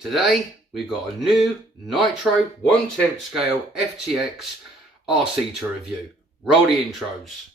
Today we've got a new Nitro 1/10 scale FTX RC to review. Roll the intros.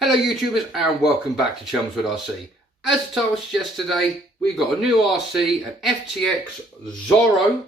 Hello YouTubers and welcome back to Chelmswood RC. As the title suggests, today we've got a new RC, an FTX Zorro,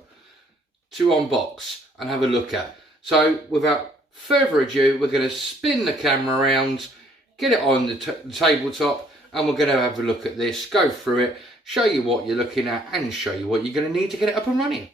to unbox and have a look at. So without further ado, we're going to spin the camera around, get it on the tabletop, and we're going to have a look at this, go through it, show you what you're looking at and show you what you're going to need to get it up and running.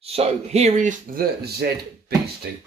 So here is the Z Beastie.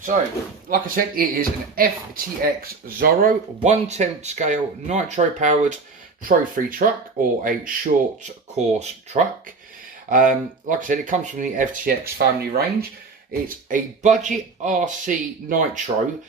So, like I said, it is an FTX Zorro 1/10 scale nitro powered trophy truck, or a short course truck. Like I said, it comes from the FTX family range. It's a budget RC nitro.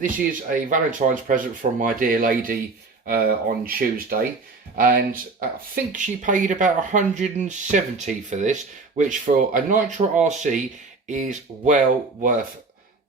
This is a Valentine's present from my dear lady on Tuesday, and I think she paid about 170 for this, which for a nitro RC is well worth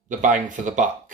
the bang for the buck,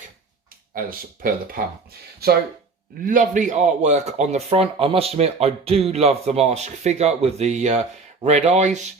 as per the pun. So lovely artwork on the front. I must admit, I do love the mask figure with the red eyes.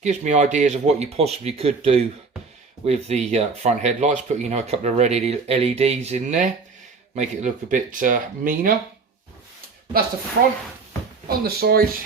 Gives me ideas of what you possibly could do with the front headlights. Put, a couple of red LEDs in there, make it look a bit meaner. That's the front. On the sides,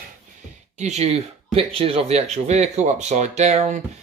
gives you pictures of the actual vehicle upside down.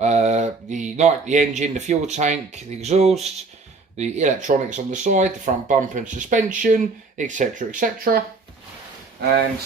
The engine, the fuel tank, the exhaust, the electronics on the side, the front bumper and suspension, etc, etc. And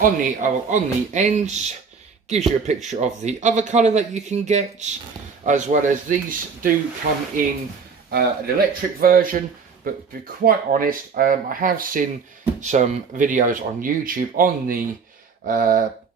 on the ends, gives you a picture of the other colour that you can get, as well as these do come in an electric version. But to be quite honest, I have seen some videos on YouTube on the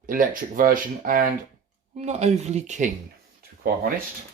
electric version, and I'm not overly keen, quite honest.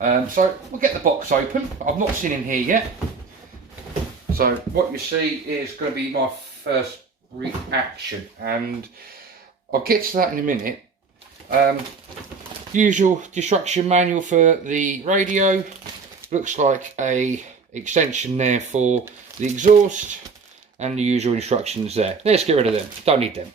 So we'll get the box open. I've not seen in here yet, so what you see is going to be my first reaction, and I'll get to that in a minute. Usual instruction manual for the radio. Looks like a extension there for the exhaust, and the usual instructions there. Let's get rid of them, don't need them.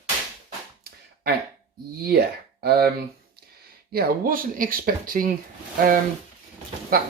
And yeah, I wasn't expecting that,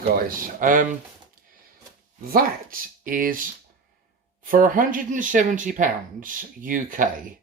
guys. That is for £170 UK.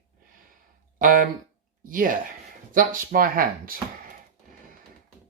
Yeah, that's my hand.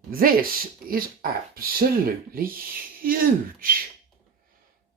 This is absolutely huge.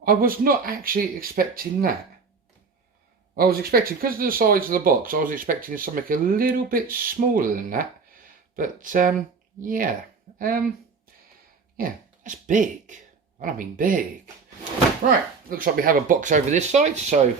I was not actually expecting that. I was expecting, because of the size of the box, I was expecting something a little bit smaller than that. But yeah, that's big. I don't mean big. Right, looks like we have a box over this side, so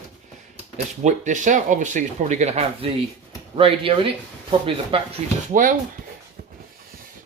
let's whip this out. Obviously, it's probably going to have the radio in it, probably the batteries as well.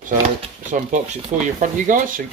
So let's unbox it for you in front of you guys. So,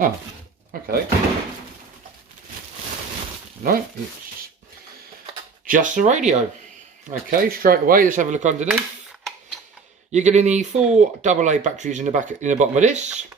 oh, okay. No, it's just the radio. Okay, straight away, let's have a look underneath. You're going to need 4 AA batteries in the bottom of this.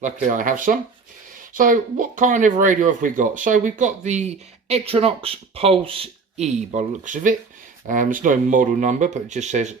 Luckily, I have some. So, what kind of radio have we got? So, we've got the Etronox Pulse E, by the looks of it. There's no model number, but it just says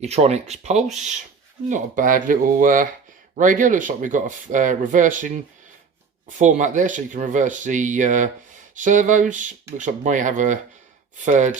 Etronox Pulse. Not a bad little radio. Looks like we've got a reversing format there, so you can reverse the servos. Looks like we may have a third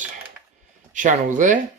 channel there,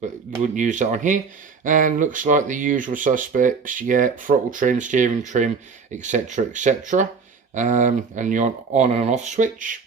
but you wouldn't use that on here. And looks like the usual suspects, yeah, throttle trim, steering trim, etc, etc. And your on and off switch.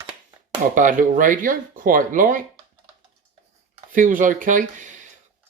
Not a bad little radio, quite light, feels okay.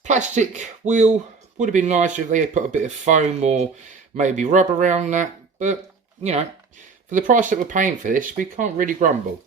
Plastic wheel, would have been nice if they had put a bit of foam or maybe rubber around that, but for the price that we're paying for this, we can't really grumble.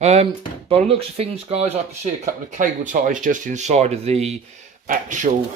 By the looks of things, guys, I can see a couple of cable ties just inside of the actual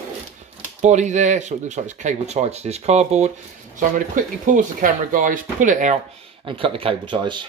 body there, so it looks like it's cable tied to this cardboard. So I'm going to quickly pause the camera, guys, pull it out and cut the cable ties.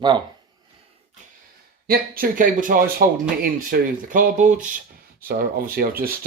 Well, yeah, 2 cable ties holding it into the cardboards. So obviously I've just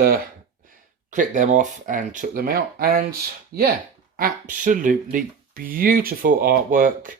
clipped them off and took them out, and yeah, absolutely beautiful artwork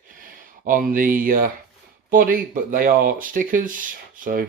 on the body, but they are stickers, so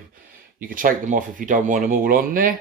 you can take them off if you don't want them all on there.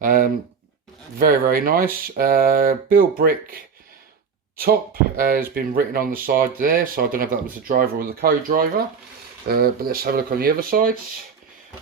Very, very nice. Bill Brick top has been written on the side there, so I don't know if that was the driver or the co-driver, but let's have a look on the other sides.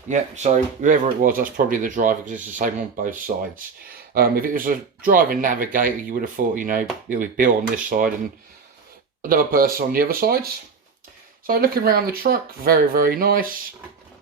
Yeah, so whoever it was, that's probably the driver, because it's the same on both sides. If it was a driving navigator, you would have thought, you know, it would be Bill on this side and another person on the other sides. So looking around the truck, very, very nice.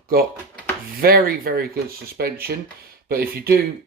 Got very, very good suspension, but if you do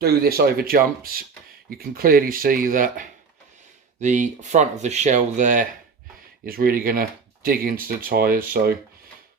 this over jumps, you can clearly see that the front of the shell there is really going to dig into the tyres, so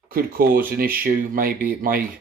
could cause an issue. Maybe it may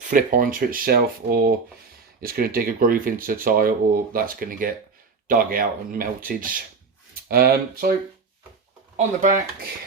flip onto itself, or it's going to dig a groove into the tyre, or that's going to get dug out and melted. So on the back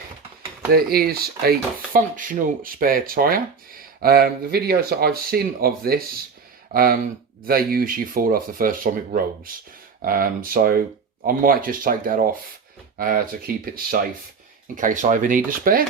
there is a functional spare tyre. The videos that I've seen of this, they usually fall off the first time it rolls. So I might just take that off to keep it safe in case I ever need a spare.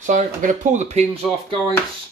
So I'm going to pull the pins off, guys,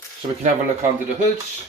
so we can have a look under the hoods.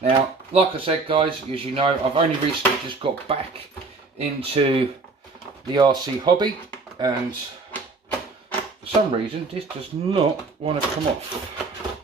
Now, like I said, guys, as you know, I've only recently just got back into the RC hobby, and for some reason this does not want to come off.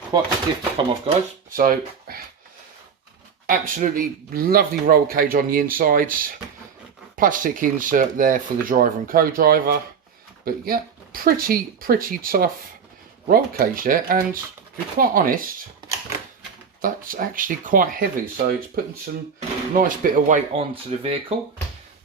Quite stiff to come off, guys. So absolutely lovely roll cage on the insides, plastic insert there for the driver and co-driver, but yeah, pretty tough roll cage there. And to be quite honest, that's actually quite heavy, so it's putting some nice bit of weight onto the vehicle.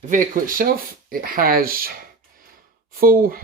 The vehicle itself, it has full,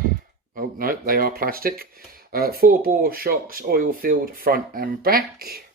oh no, they are plastic, 4 bore shocks, oil filled front and back.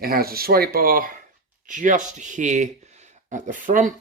It has a sway bar just here at the front,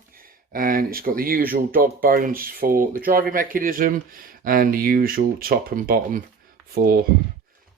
and it's got the usual dog bones for the driving mechanism and the usual top and bottom for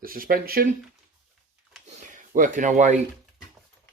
the suspension. Working our way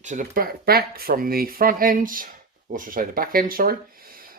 to the back from the front ends, or should I say the back end, sorry.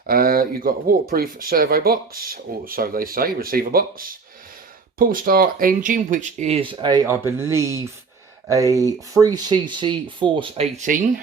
You've got a waterproof servo box, or so they say, receiver box. Pull start engine, which is a, I believe, a 3cc Force 18.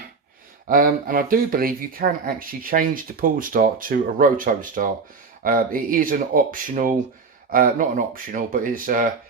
And I do believe you can actually change the pull start to a roto start. It is an optional, not an optional, but it's a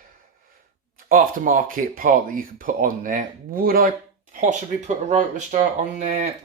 aftermarket part that you can put on there. Would I possibly put a rotor start on there?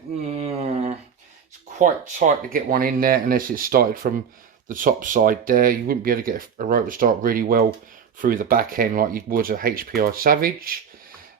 It's quite tight to get one in there unless it's started from the top side there. You wouldn't be able to get a rotor start really well through the back end like you would a HPI Savage,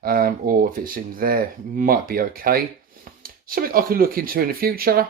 or if it's in there, might be okay. Something I could look into in the future.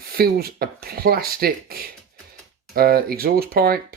Feels a plastic exhaust pipe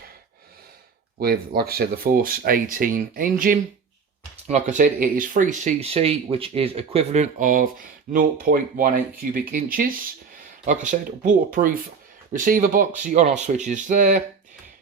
with, like I said, the Force 18 engine. Like I said, it is 3cc, which is equivalent of 0.18 cubic inches. Like I said, waterproof receiver box, the on-off switches there.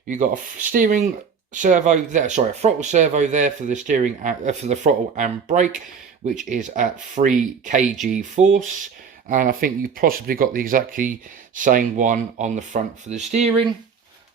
You've got a steering servo there, sorry, a throttle servo there for the steering, for the throttle and brake, which is at 3 kg force. And I think you possibly got the exactly same one on the front for the steering.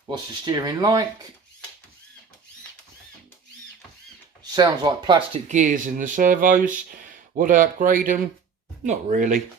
What's the steering like? Sounds like plastic gears in the servos. Would I upgrade them? Not really.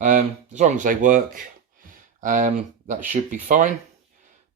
As long as they work, that should be fine.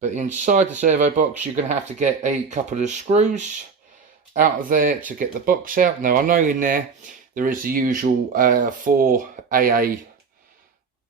But inside the servo box, you're going to have to get a couple of screws out of there to get the box out. Now, I know in there is the usual 4 AA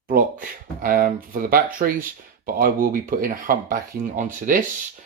block for the batteries, but I will be putting a hump backing onto this.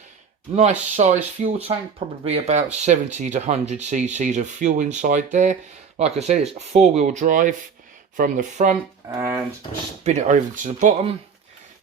Nice size fuel tank, probably about 70 to 100 cc's of fuel inside there. Like I said, it's a 4-wheel drive from the front, and spin it over to the bottom.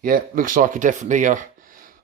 Yeah, looks like definitely a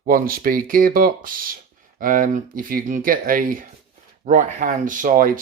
1-speed gearbox. If you can get a right hand side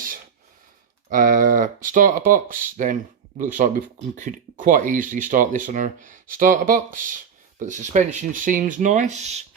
starter box, then looks like we could quite easily start this on a starter box. But the suspension seems nice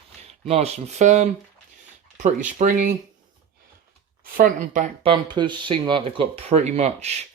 and firm, pretty springy. Front and back bumpers seem like they've got pretty much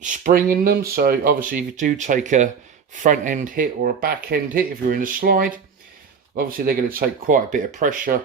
spring in them, so obviously if you do take a front end hit or a back end hit, if you're in a slide, obviously they're going to take quite a bit of pressure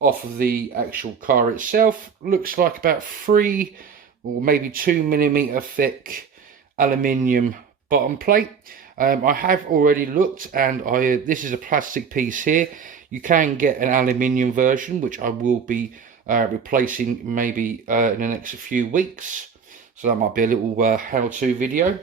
off of the actual car itself. Looks like about 3 or maybe 2 millimeter thick aluminium bottom plate. I have already looked, and this is a plastic piece here. You can get an aluminium version, which I will be replacing maybe in the next few weeks. So that might be a little how-to video.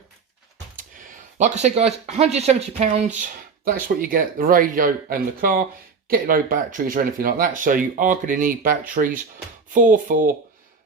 Like I said, guys, £170. That's what you get, the radio and the car. Get no batteries or anything like that. So you are going to need batteries for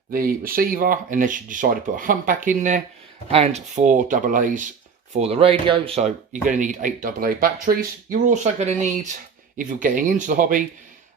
the receiver, unless you decide to put a humpback in there, and 4 AA's for the radio. So you're going to need 8 AA batteries. You're also going to need, if you're getting into the hobby,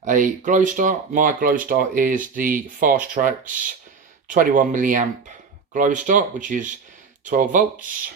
a glow star. My glow star is the Fast Tracks 21 milliamp glow star, which is 12 volts.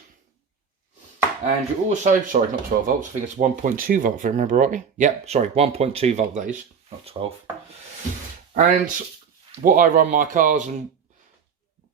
And you also, sorry, not 12 volts, I think it's 1.2 volt if I remember rightly. Yep, sorry, 1.2 volt that is, not 12. And what I run my cars and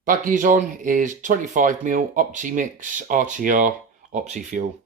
buggies on is 25mm Optimix RTR Opti fuel.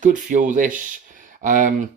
Good fuel this. I've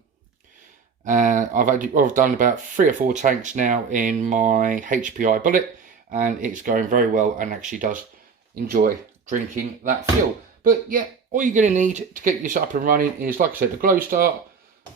done about 3 or 4 tanks now in my HPI Bullet, and it's going very well and actually does enjoy drinking that fuel. But yeah, all you're going to need to get this up and running is, like I said, the glow star,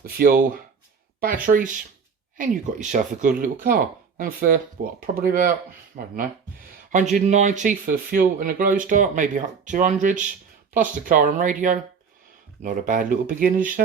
the fuel, batteries, and you've got yourself a good little car. And for what, probably about, I don't know, 190 for the fuel and the glow star, maybe 200s, plus the car and radio. Not a bad little beginner's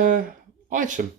item.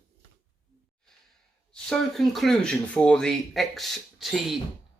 So, conclusion for the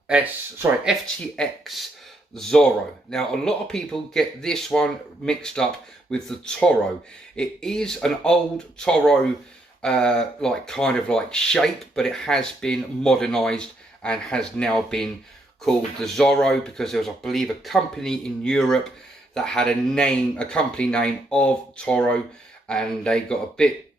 FTX Zorro. Now, a lot of people get this one mixed up with the Toro. It is an old Toro, kind of shape, but it has been modernised and has now been called the Zorro, because there was, I believe, a company in Europe that had a company name of Toro, and they got a bit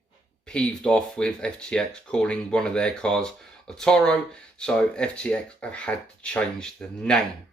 peeved off with FTX calling one of their cars a Toro, so FTX have had to change the name.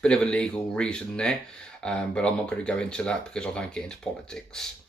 Bit of a legal reason there, but I'm not going to go into that because I don't get into politics.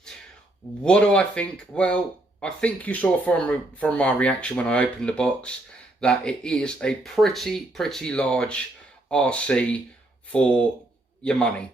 What do I think? Well, I think you saw from my reaction when I opened the box that it is a pretty large RC for your money.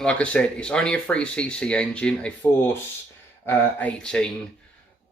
Like I said, it's only a 3cc engine, a Force 18,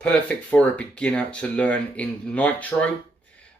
perfect for a beginner to learn in Nitro.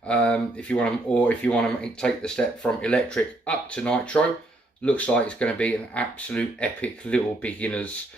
If you want to take the step from electric up to Nitro, looks like it's going to be an absolute epic little beginner's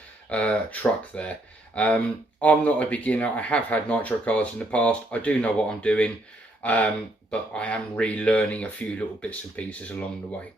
truck there. I'm not a beginner. I have had Nitro cars in the past. I do know what I'm doing, but I am relearning a few little bits and pieces along the way.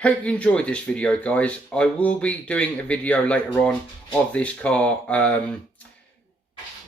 Hope you enjoyed this video, guys. I will be doing a video later on of this car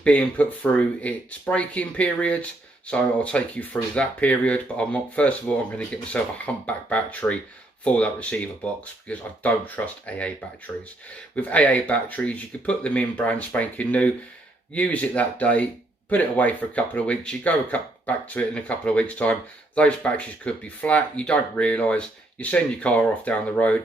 being put through its braking period, so I'll take you through that period. But first of all, I'm going to get myself a humpback battery for that receiver box, because I don't trust AA batteries. With AA batteries, you can put them in brand spanking new, use it that day, put it away for a couple of weeks, you go back to it in a couple of weeks time, those batteries could be flat, you don't realise, you send your car off down the road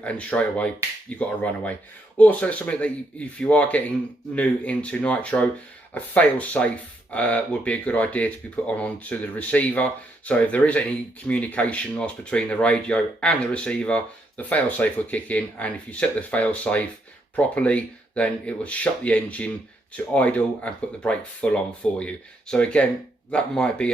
and straight away you've got to run away. Also, something that if you are getting new into Nitro, a fail-safe would be a good idea to be put onto the receiver. So if there is any communication loss between the radio and the receiver, the fail-safe will kick in, and if you set the fail-safe properly, then it will shut the engine to idle and put the brake full on for you. So again, that might be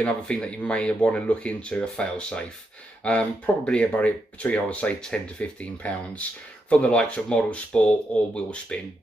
another thing that you may want to look into, a fail-safe. Probably about between, I would say, £10 to £15 from the likes of Model Sport or Wheel Spin.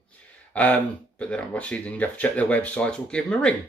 But then obviously then you have to check their websites or give them a ring.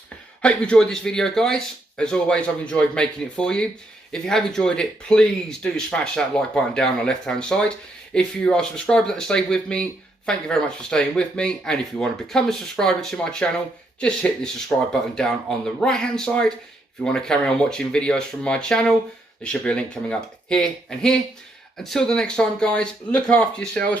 Hope you enjoyed this video, guys. As always, I've enjoyed making it for you. If you have enjoyed it, please do smash that like button down on the left hand side. If you are a subscriber that stayed with me, thank you very much for staying with me. And if you want to become a subscriber to my channel, just hit the subscribe button down on the right hand side. If you want to carry on watching videos from my channel, there should be a link coming up here and here. Until the next time, guys, look after yourselves,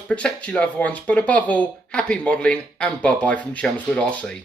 protect your loved ones, but above all, happy modelling, and bye-bye from Chelmswood RC.